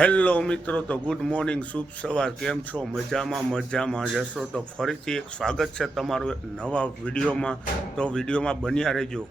Hello મિત્રો, તો good morning, શુભ સવાર. કેમ છો? મજામાં જશો તો ફરીથી એક સ્વાગત છે તમારું એક નવા વિડીયોમાં. તો વિડીયોમાં બન્યા રહેજો.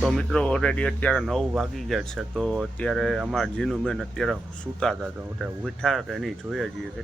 તો મિત્રો ઓલરેડી અત્યારે 9 વાગી ગયા છે. તો અત્યારે અમારા જીનુબેન અત્યારે સૂતા હતા, તો ઉઠ્યા કે નહીં જોઈએ છીએ કે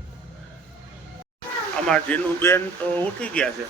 અમારા જીનુબેન તો ઉઠી ગયા છે.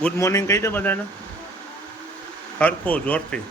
ગુડ મોર્નિંગ કહી દે બધાને હરખો જોરથી.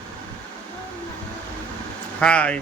હાય.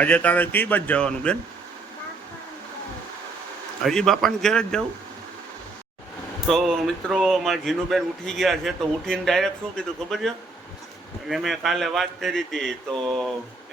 આજે તારે કઈ બાજુ જવાનું બેન? હજી બાપાને ઘેર જ જવું? તો મિત્રો અમારા જીનુબેન ઉઠી ગયા છે. તો ઉઠીને ડાયરેક્ટ શું કીધું ખબર છે? અને મેં કાલે વાત કરી હતી, તો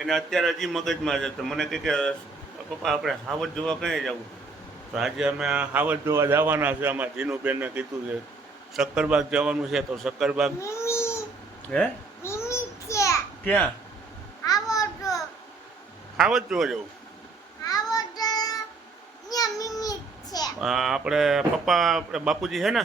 એને અત્યારે હજી મગજમાં છે. તો મને કહે કે પપ્પા આપણે હાવજ જોવા કઈ જવું? તો આજે અમે હાવજ જોવા જવાના છે. અમારા જીનુબેનને કીધું છે શક્કરબાગ જવાનું છે. તો શક્કરબાગ હે ક્યાં હાવજ જોવા જવું? આપણે પપ્પા આપણે બાપુજી છે ને?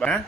હા.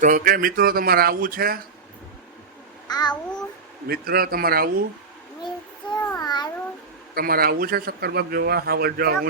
તો કે મિત્રો તમારે આવવું છે? મિત્ર તમારે આવવું? તમારે આવવું છે શક્કરબાગ જોવા, હાવજ જોવા?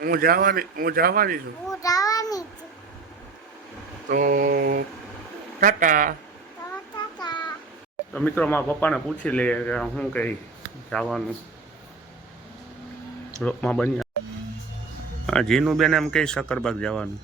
હું જવાની છું. તો ટાટા. તો મિત્રો મારા પપ્પાને પૂછી લઈએ કે શું કહી જવાનું રોકમાં બન્યા. જીનુબેન એમ કહી શક્કરબાગ જવાનું.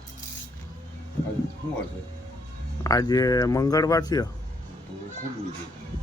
આજે મંગળવાર છે,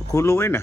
ખુલ્લું હોય ને?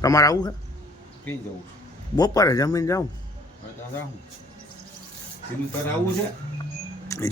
તમારે આવું છે? બપોરે જમીને જાઉં.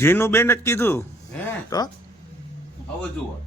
જીનુબેન જ કીધું તો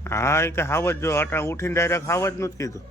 હા, એ કે હાવજ જો. અટા ઉઠીને ડાયરેક્ટ હાવજ નું જ કીધું.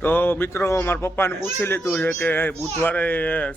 તો મિત્રો મારા પપ્પાને પૂછી લીધું છે કે બુધવારે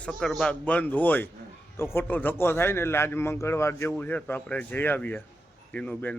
શક્કરબાગ બંધ હોય તો ખોટો ધક્કો થાય ને, એટલે આજે મંગળવાર જેવું છે તો આપણે જઈ આવીએ. જીનુબેન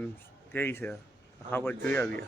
કહે છે હાવજ જઈ આવીએ,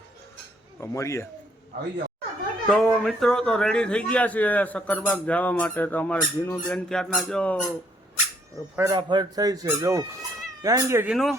તો મળીએ. તો મિત્રો તો રેડી થઈ ગયા છે શક્કરબાગ જવા માટે. તો અમારે જીનુબેન ક્યારના જો ફેરાફેર થઈ છે. જવું ક્યાં ગયા જીનુ?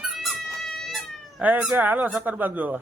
એ કે હાલો શક્કરબાગ જોવા.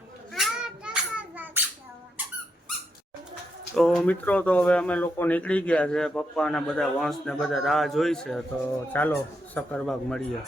તો મિત્રો તો હવે અમે લોકો નીકળી ગયા છે. પપ્પાના બધા વંશ ને બધા રાહ જોઈ છે. તો ચાલો શક્કરબાગ મળીએ.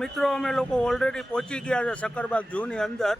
મિત્રો અમે લોકો ઓલરેડી પહોંચી ગયા છે શક્કરબાગ ઝૂની અંદર.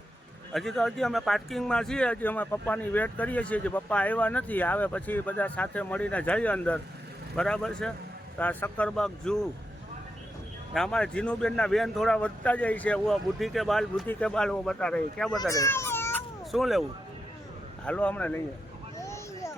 હજી અમે પાર્કિંગમાં છીએ. હજી અમે પપ્પાની વેટ કરીએ છીએ. જે પપ્પા આવ્યા નથી, આવે પછી બધા સાથે મળીને જઈએ અંદર. બરાબર છે? આ શક્કરબાગ ઝૂ. हमारे जीनुबेन ना वेन थोड़ा વધતા જાય છે. वो बुद्धि के बाल वो बता रहे. क्या बता रहे? શું લેવું? હાલો હમણાં લઈએ.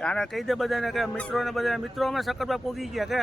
આને કહી દે બધાને કે મિત્રોને મિત્રો અમે શક્કરબાગ પૂગી ગયા કે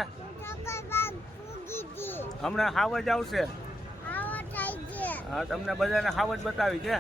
હમણાં હાવજ આવશે. હા, તમને બધાને હાવજ બતાવી કે.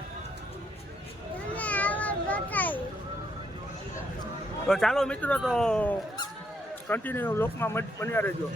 તો ચાલો મિત્રો, તો કન્ટિન્યુ લોકમાં બન્યા રહેજો.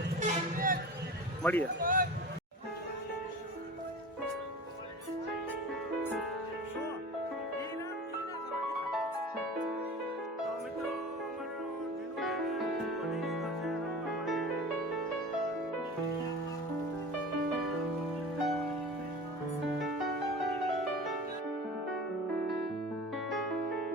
મળીએ.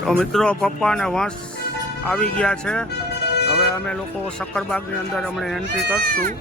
તો મિત્રો પપ્પા અને વંશ આવી ગયા છે. હવે અમે લોકો શક્કરબાગની અંદર હમણાં એન્ટ્રી કરશું.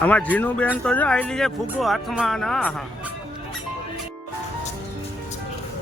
આમાં જીનુબેન તો જો આવેલી છે ફૂગો હાથમાં. ના હા,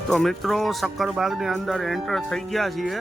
તો મિત્રો શક્કરબાગની અંદર એન્ટર થઈ ગયા છીએ.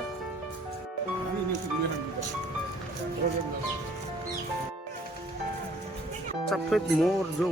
સફેદ મોર જો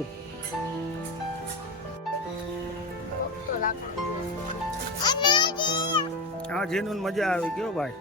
હા, જીનું મજા આવી ગયો ભાઈ.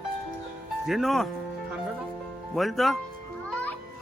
જીનો બોલતો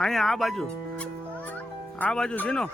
અહીંયા આ બાજુ જીનો.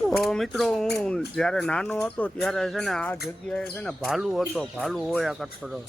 તો મિત્રો હું જ્યારે નાનો હતો ત્યારે છે ને આ જગ્યાએ છે ને ભાલુ હતો, ભાલુ હોય કરતો હતો.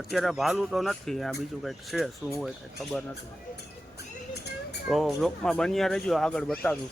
અત્યારે ભાલુ તો નથી, આ બીજું કંઈક છે, શું હોય કંઈ ખબર નથી. તો બ્લોકમાં બન્યા રહેજો, આગળ બતાવું.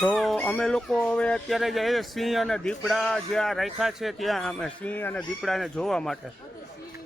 તો અમે લોકો હવે અત્યારે જઈએ સિંહ અને દીપડા જ્યાં રાખ્યા છે ત્યાં અમે સિંહ અને દીપડાને જોવા માટે.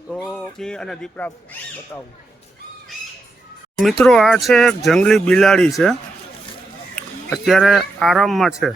તો સિંહ અને દીપડા બતાવું. મિત્રો આ છે એક જંગલી બિલાડી છે, અત્યારે આરામમાં છે.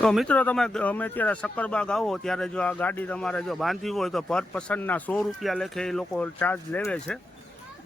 તો મિત્રો તમે અમે ત્યારે શક્કરબાગ આવો ત્યારે જો આ ગાડી તમારે જો બાંધવી હોય તો પર પર્સનના 100 રૂપિયા લેખે એ લોકો ચાર્જ લેવે છે,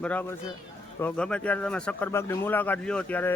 બરાબર છે. તો ગમે ત્યારે તમે શક્કરબાગની મુલાકાત લ્યો ત્યારે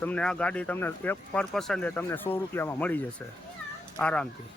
તમને આ ગાડી તમને એક પર પર્સન તમને 100 રૂપિયામાં મળી જશે આરામથી.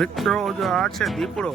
મિત્રો જો આ છે દીપડો,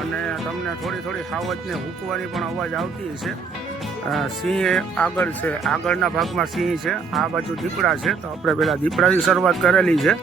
અને તમને થોડી સાવજને હૂંકવાની પણ અવાજ આવતી છે. સિંહ આગળ છે, આગળના ભાગમાં સિંહ છે, આ બાજુ દીપડા છે. તો આપણે પહેલાં દીપડાની શરૂઆત કરેલી છે,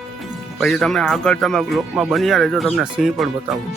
પછી તમે આગળ તમે બ્લોકમાં બન્યા રહેજો, તમને સિંહ પણ બતાવું.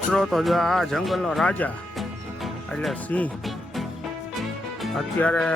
મિત્રો તો જો આ જંગલનો રાજા એટલે સિંહ અત્યારે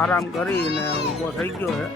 આરામ કરીને ઊભો થઈ ગયો છે,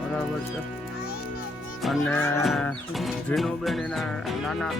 બરાબર છે. અને જીનુબેન એના નાના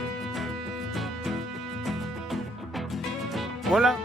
બોલા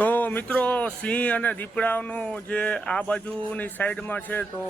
તો તો મિત્રો સિંહ અને દીપડાનું જે આ બાજુની સાઈડમાં છે, તો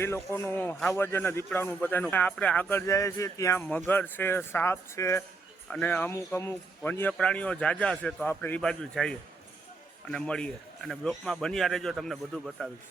એ લોકોનું હાવજ અને દીપડાનું બધાનું. આપણે આગળ જઈએ છીએ ત્યાં મગર છે, સાપ છે, અને અમુક વન્ય પ્રાણીઓ ઝાઝા છે. તો આપણે એ બાજુ જઈએ અને મળીએ, અને બ્લોકમાં બન્યા રહેજો, તમને બધું બતાવીશ.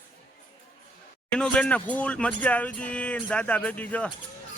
જીનુબેનને ફૂલ મજા આવી ગઈ, દાદા ભેગી જો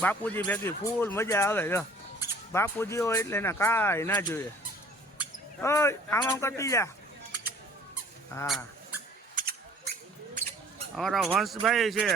બાપુજી ભેગી ફૂલ મજા આવે જો. બાપુજી હોય એટલે એને કાંઈ ના જોઈએ. ઓય આમ કરતી જા. હા, અમારા વંશભાઈ છે.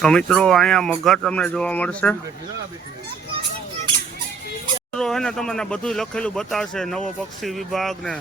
તો મિત્રો અહીંયા મગર તમને જોવા મળશે. મિત્રો એને તમને બધું લખેલું બતાવશે, નવો પક્ષી વિભાગ ને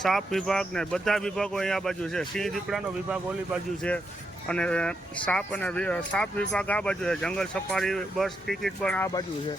સાપ વિભાગ ને બધા વિભાગો અહીંયા બાજુ છે. સિંહ દીપડાનો વિભાગ ઓલી બાજુ છે, અને સાપ વિભાગ આ બાજુ છે. જંગલ સફારી બસ ટિકિટ પણ આ બાજુ છે.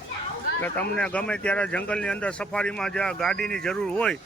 એટલે તમને ગમે ત્યારે જંગલની અંદર સફારીમાં જ્યાં ગાડીની જરૂર હોય,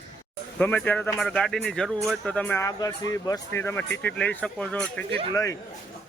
ગમે ત્યારે તમારે ગાડીની જરૂર હોય તો તમે આગળથી બસની તમે ટિકિટ લઈ શકો છો. ટિકિટ લઈ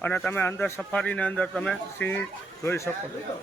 અને તમે અંદર સફારીની અંદર તમે સિંહ જોઈ શકો છો.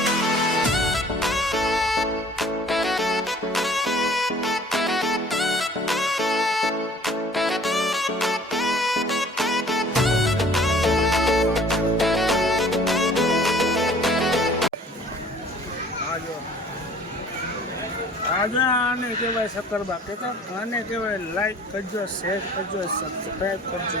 આને કહેવાય શક્કરબાગ. કે આને કહેવાય લાઈક કરજો, શેર કરજો, સબસ્ક્રાઈબ કરજો.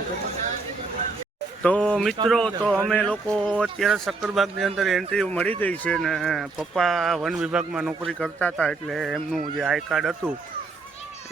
તો મિત્રો તો અમે લોકો અત્યારે શક્કરબાગની અંદર એન્ટ્રી મળી ગઈ છે, ને પપ્પા વન વિભાગમાં નોકરી કરતા હતા એટલે એમનું જે આઈ કાર્ડ હતું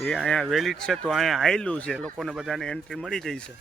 એ અહીંયા વેલિડ છે. તો અહીંયા આવેલું છે, લોકોને બધાને એન્ટ્રી મળી ગઈ છે.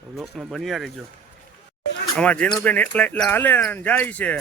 તો લોકમાં બન્યા રહેજો. આમાં જીનુબેન એકલા હાલે જાય છે.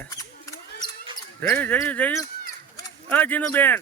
જયું હા જીનુબેન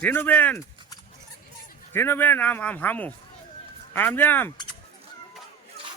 જીનુબેન આમ આમ હામું આમ જા આમ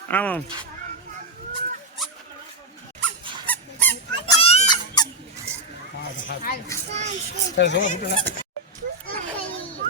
આમ આમ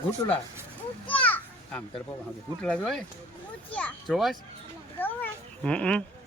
ઘૂંટલા આમ તારે પપ્પા ઘૂંટલા જોય જોવાશ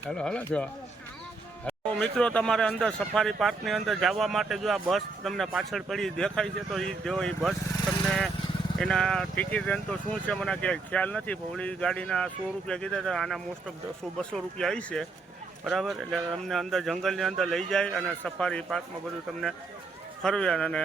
હાલો હાલો જો તો મિત્રો તમારે અંદર સફારી પાર્કની અંદર જવા માટે જો આ બસ તમને પાછળ પડી દેખાય છે તો એ બસ તમને એના ટિકિટ રેન્ટ તો શું છે મને ખ્યાલ નથી પણ ઓલી ગાડીના 100 રૂપિયા કીધા હતા આના મોસ્ટ ઓફ 100-200 રૂપિયા આવી છે બરાબર એટલે તમને અંદર જંગલની અંદર લઈ જાય અને સફારી પાર્કમાં બધું તમને ફરવે અને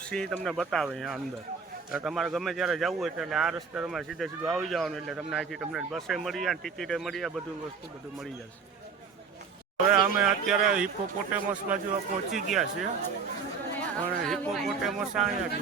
સિંહ તમને બતાવે અહીંયા અંદર એટલે તમારે ગમે ત્યારે જવું હોય એટલે આ રસ્તે તમારે સીધું આવી જવાનું એટલે તમને અહીંથી તમને બસે મળી જાય ટિકિટે મળી જાય બધું વસ્તુ બધું મળી જશે હવે અમે અત્યારે હિપ્પોપોટેમસ બાજુ પહોંચી ગયા છીએ પણ હિપ્પોપોટેમસ અહીંયા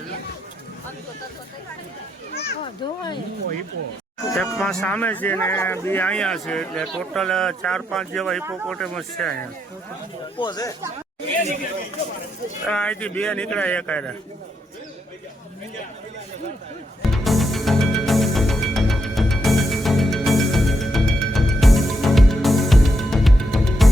એકમાં સામે છે ને બે અહીંયા છે એટલે ટોટલ 4-5 જેવા હિપ્પોપોટેમસ છે અહીંયા અહીંથી બે નીકળ્યા એક આયરા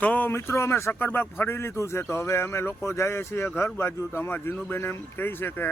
તો મિત્રો અમે સક્કરબાગ ફરી લીધું છે તો હવે અમે લોકો જઈએ છીએ ઘર બાજુ તો અમારા જીનુબેન એમ કહે છે કે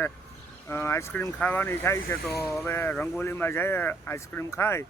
આઈસ્ક્રીમ ખાવાની થાય છે તો હવે રંગોલીમાં જઈએ આઈસ્ક્રીમ ખાઈ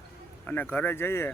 અને ઘરે જઈએ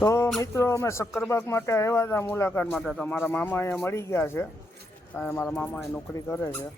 તો મિત્રો અમે સક્કરબાગ માટે આવ્યા હતા મુલાકાત માટે તો મારા મામા અહીંયા મળી ગયા છે અને મારા મામા અહીં નોકરી કરે છે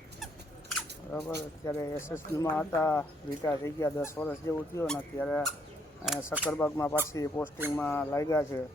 બરાબર અત્યારે SSBમાં હતા રિટાયર થઈ ગયા 10 વર્ષ જેવું થયું ને અત્યારે અહીંયા સક્કરબાગમાં પાછી પોસ્ટિંગમાં લાગ્યા છે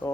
તો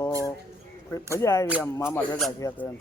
મજા આવી આમ મામા ભેગા થયા તો એમ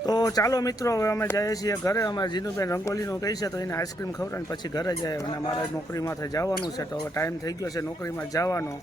તો ચાલો મિત્રો હવે અમે જઈએ છીએ ઘરે અમારે જીનુબેન રંગોલીનું કહી છે તો એને આઈસ્ક્રીમ ખવડાવીને પછી ઘરે જાય અને મારે નોકરીમાંથી જવાનું છે તો હવે ટાઈમ થઈ ગયો છે નોકરીમાં જવાનો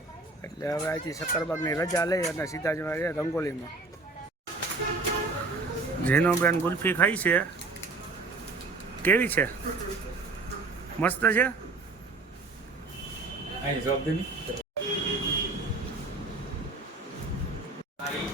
એટલે હવે અહીંથી સક્કરબાગની રજા લઈ અને સીધા જવા રંગોલીમાં જીનુબેન ગુલ્ફી ખાઈ છે કેવી છે મસ્ત છે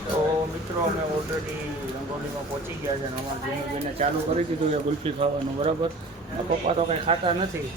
તો મિત્રો અમે ઓલરેડી રંગોલીમાં પહોંચી ગયા છે અને અમારા જીનુબેને ચાલુ કરી દીધું છે ગુલ્ફી ખાવાનું બરાબર પપ્પા તો કંઈ ખાતા નથી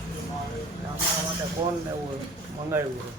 અમારા માટે કોણ ને એવું મંગાવ્યું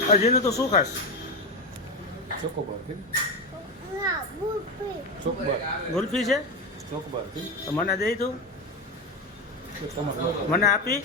છે જીનુ તો શું ખાસ ગુલ્ફી છે તો મને દઈ તું મને આપી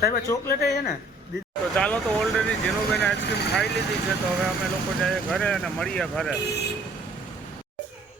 સાહેબ ચોકલેટ છે ને તો ચાલો તો ઓલરેડી જીનુબેન આઈસ્ક્રીમ ખાઈ લીધી છે તો હવે અમે લોકો જઈએ ઘરે અને મળીએ ઘરે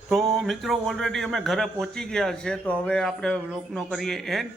તો મિત્રો ઓલરેડી અમે ઘરે પહોંચી ગયા છે તો હવે આપણે વ્લોગનો કરીએ એન્ડ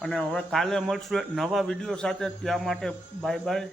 અને હવે કાલે મળશું એક નવા વિડીયો સાથે ત્યાં માટે બાય બાય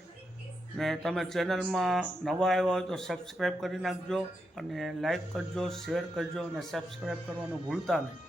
ને તમે ચેનલમાં નવા આવ્યા હોય તો સબસ્ક્રાઈબ કરી નાખજો અને લાઈક કરજો શેર કરજો અને સબસ્ક્રાઈબ કરવાનું ભૂલતા નહીં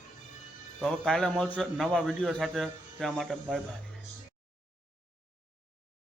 તો હવે કાલે મળશું નવા વિડીયો સાથે ત્યાં માટે બાય બાય